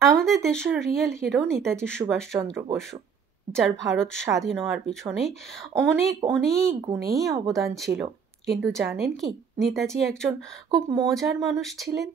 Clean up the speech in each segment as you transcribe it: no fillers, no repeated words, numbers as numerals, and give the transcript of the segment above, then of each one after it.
আমাদের দেশের real hero Netaji Subhash Chandra Basu, যার ভারত স্বাধীন হওয়ার পিছনে অনেক অনেক গুণেই অবদান ছিল। কিন্তু জানেন কি, নেতাজি একজন খুব মজার মানুষ ছিলেন।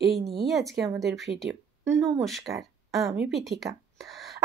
এই নিয়েই আজকে আমাদের ভিডিও। নমস্কার, আমি পৃথিকা।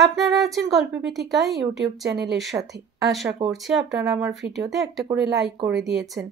আপনারা আছেন গল্প পৃথিকা ইউটিউব চ্যানেলের সাথে। আশা করছি আপনারা আমার ভিডিওতে একটা করে লাইক করে দিয়েছেন।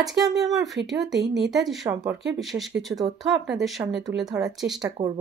আজকে আমি আমার ভিডিওতেই নেতাজি সম্পর্কে বিশেষ কিছু তথ্য আপনাদের সামনে তুলে ধরার চেষ্টা করব।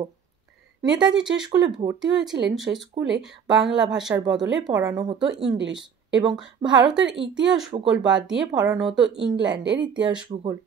নেতাজি যে স্কুলে ভর্তি হয়েছিলেন সেই স্কুলে বাংলা ভাষার বদলে পড়ানো হতো ইংলিশ, এবং ভারতের ইতিহাস ভূগোল বাদ দিয়ে পড়ানো হতো ইংল্যান্ডের ইতিহাস ভূগোল।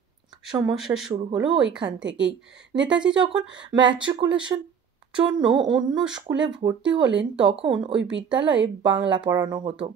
সমস্যা শুরু হলো ওইখান থেকেই। নেতাজি যখন ম্যাট্রিকুলেশন জন্য অন্য স্কুলে ভর্তি হলেন, তখন ওই বিদ্যালয়ে বাংলা পড়ানো হতো।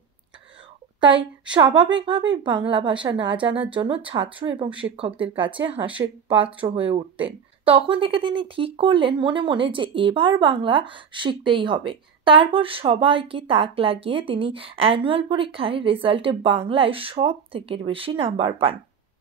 তাই স্বাভাবিকভাবেই বাংলা ভাষা না জানার জন্য ছাত্র এবং শিক্ষকদের কাছে হাসির পাত্র হয়ে উঠতেন। তখন থেকে তিনি ঠিক করলেন মনে মনে যে এবার বাংলা শিখতেই হবে। তারপর সবাইকে তাক লাগিয়ে তিনি অ্যানুয়াল পরীক্ষায় রেজাল্টে বাংলায় সব থেকে বেশি নাম্বার পান।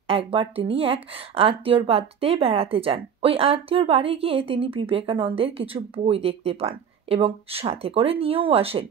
একবার তিনি এক আত্মীয়র বাড়িতে বেড়াতে যান। ওই আত্মীয়র বাড়ি গিয়ে তিনি বিবেকানন্দের কিছু বই দেখতে পান এবং সাথে করে নিয়েও আসেন।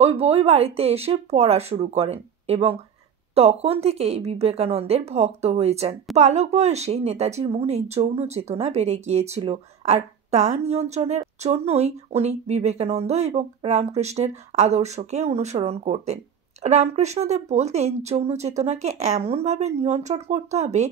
ওই বই বাড়িতে এসে পড়া শুরু করেন এবং তখন থেকেই বিবেকানন্দের ভক্ত হয়ে যান। বালক বয়সে নেতাজির মনে যৌন চেতনা বেড়ে গিয়েছিল, আর তা নিয়ন্ত্রণের জন্যই উনি বিবেকানন্দ এবং রামকৃষ্ণের আদর্শকে অনুসরণ করতেন। রামকৃষ্ণদেব বলতেন যৌন চেতনাকে এমনভাবে নিয়ন্ত্রণ করতে হবে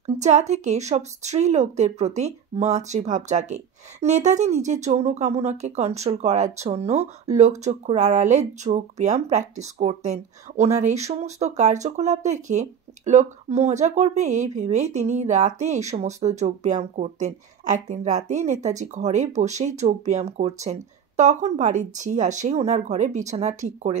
যা থেকে সব স্ত্রী লোকদের প্রতি মাতৃভাব জাগে। নেতাজি নিজের যৌন কামনাকে কন্ট্রোল করার জন্য লোকচক্ষুর আড়ালে যোগ ব্যায়াম প্র্যাকটিস করতেন। ওনার এই সমস্ত কার্যকলাপ দেখে লোক মজা করবে এই ভেবে তিনি রাতে এই সমস্ত যোগ ব্যায়াম করতেন। একদিন রাতে নেতাজি ঘরে বসে যোগ ব্যায়াম করছেন। তখন বাড়ির ঝি আসে ওনার ঘরে বিছানা ঠিক করে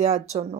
দেওয়ার জন্য।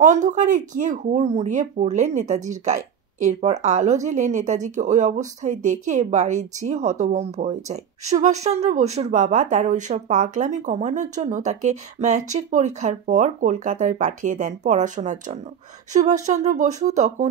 অন্ধকারে গিয়ে হুড়মুড়িয়ে পড়লেন নেতাজির গায়ে। এরপর আলো জেলে নেতাজিকে ওই অবস্থায় দেখে বাড়ির ঝি হতভম্ব হয়ে যায়। সুভাষচন্দ্র বসুর বাবা তার ওইসব পাগলামি কমানোর জন্য তাকে ম্যাট্রিক পরীক্ষার পর কলকাতায় পাঠিয়ে দেন পড়াশোনার জন্য। সুভাষচন্দ্র বসু তখন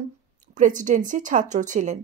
প্রেসিডেন্সির ছাত্র ছিলেন।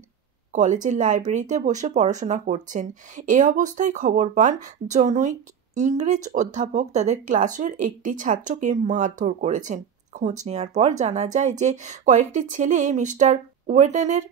কলেজের লাইব্রেরিতে বসে পড়াশোনা করছেন। এ অবস্থায় খবর পান জনৈক ইংরেজ অধ্যাপক তাদের ক্লাসের একটি ছাত্রকে মারধর করেছেন। খোঁজ নেওয়ার পর জানা যায় যে কয়েকটি ছেলে মিস্টার ওয়েডেনের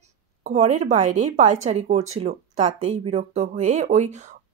ঘরের বাইরে পায়চারি করছিল। তাতেই বিরক্ত হয়ে ওই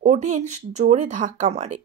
ওডেন জোরে ধাক্কা মারে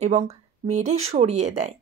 এবং মেরে সরিয়ে দেয়।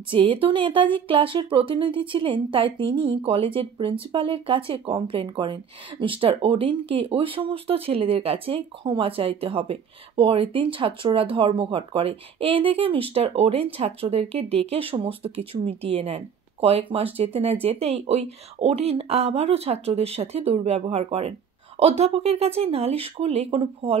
যেহেতু নেতাজি ক্লাসের প্রতিনিধি ছিলেন, তাই তিনি কলেজের প্রিন্সিপালের কাছে কমপ্লেন করেন মিস্টার ওডেনকে ওই সমস্ত ছেলেদের কাছে ক্ষমা চাইতে হবে। পরের দিন ছাত্ররা ধর্মঘট করে। এই দেখে মিস্টার ওডেন ছাত্রদেরকে ডেকে সমস্ত কিছু মিটিয়ে নেন। কয়েক মাস যেতে না যেতেই ওই ওডেন আবারও ছাত্রদের সাথে দুর্ব্যবহার করেন। অধ্যাপকের কাছে নালিশ করলে কোনো ফল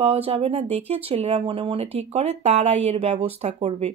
পাওয়া যাবে না দেখে ছেলেরা মনে মনে ঠিক করে তারাই এর ব্যবস্থা করবে।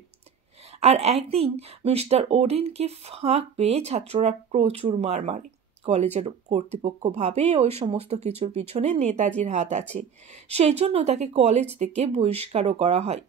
আর একদিন মিস্টার ওডেনকে ফাঁক পেয়ে ছাত্ররা প্রচুর মার মারে। কলেজের কর্তৃপক্ষ ভাবে ওই সমস্ত কিছুর পিছনে নেতাজির হাত আছে, সেই জন্য তাকে কলেজ থেকে বহিষ্কারও করা হয়।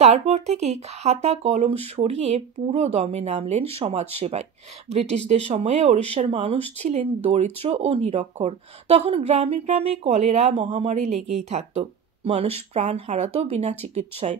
তারপর থেকে খাতা কলম সরিয়ে পুরো দমে নামলেন সমাজসেবায়। ব্রিটিশদের সময়ে ওড়িশার মানুষ ছিলেন দরিদ্র ও নিরক্ষর। তখন গ্রামে গ্রামে কলেরা মহামারী লেগেই থাকত। মানুষ প্রাণ হারাতো বিনা চিকিৎসায়।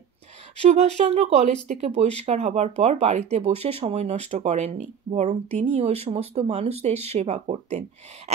সুভাষচন্দ্র কলেজ থেকে বহিষ্কার হবার পর বাড়িতে বসে সময় নষ্ট করেননি, বরং তিনি ওই সমস্ত মানুষদের সেবা করতেন।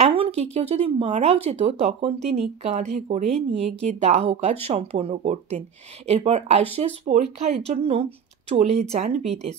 এমনকি কেউ যদি মারাও যেত তখন তিনি কাঁধে করে নিয়ে গিয়ে দাহ কাজ সম্পন্ন করতেন। এরপর আইসিএস পরীক্ষার জন্য চলে যান বিদেশ।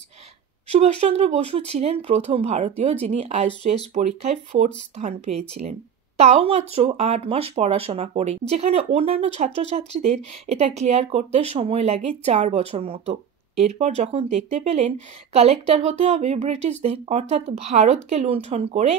সুভাষচন্দ্র বসু ছিলেন প্রথম ভারতীয় যিনি আইসিএস পরীক্ষায় 4th স্থান পেয়েছিলেন, তাও মাত্র 8 মাস পড়াশোনা করে, যেখানে অন্যান্য ছাত্রছাত্রীদের এটা ক্লিয়ার করতে সময় লাগে 4 বছর মতো। এরপর যখন দেখতে পেলেন কালেক্টর হতে হবে ব্রিটিশদের, অর্থাৎ ভারতকে লুণ্ঠন করে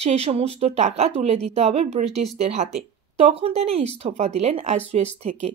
সেই সমস্ত টাকা তুলে দিতে হবে ব্রিটিশদের হাতে, তখন তিনি ইস্তফা দিলেন আইসিএস থেকে।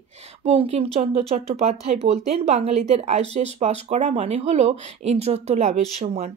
বঙ্কিমচন্দ্র চট্টোপাধ্যায় বলতেন বাঙালিদের আইসিএস পাস করা মানে হলো ইন্দ্রত্ব লাভের সমান।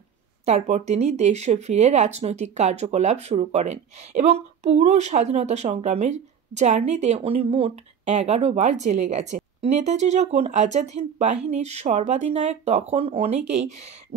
তারপর তিনি দেশে ফিরে রাজনৈতিক কার্যকলাপ শুরু করেন এবং পুরো স্বাধীনতা সংগ্রামের জার্নিতে উনি মোট 11 বার জেলে গেছেন। নেতাজি যখন আজাদ হিন্দ বাহিনীর সর্বাধিনায়ক, তখন অনেকেই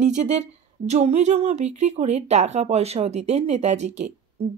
নিজেদের জমি জমা বিক্রি করে টাকা পয়সাও দিতেন নেতাজিকে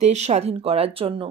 দেশ স্বাধীন করার জন্য।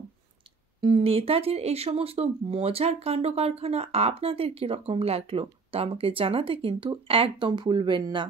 নেতাজির এই সমস্ত মজার কাণ্ড কারখানা আপনাদের কিরকম লাগলো তা আমাকে জানাতে কিন্তু একদম ভুলবেন না।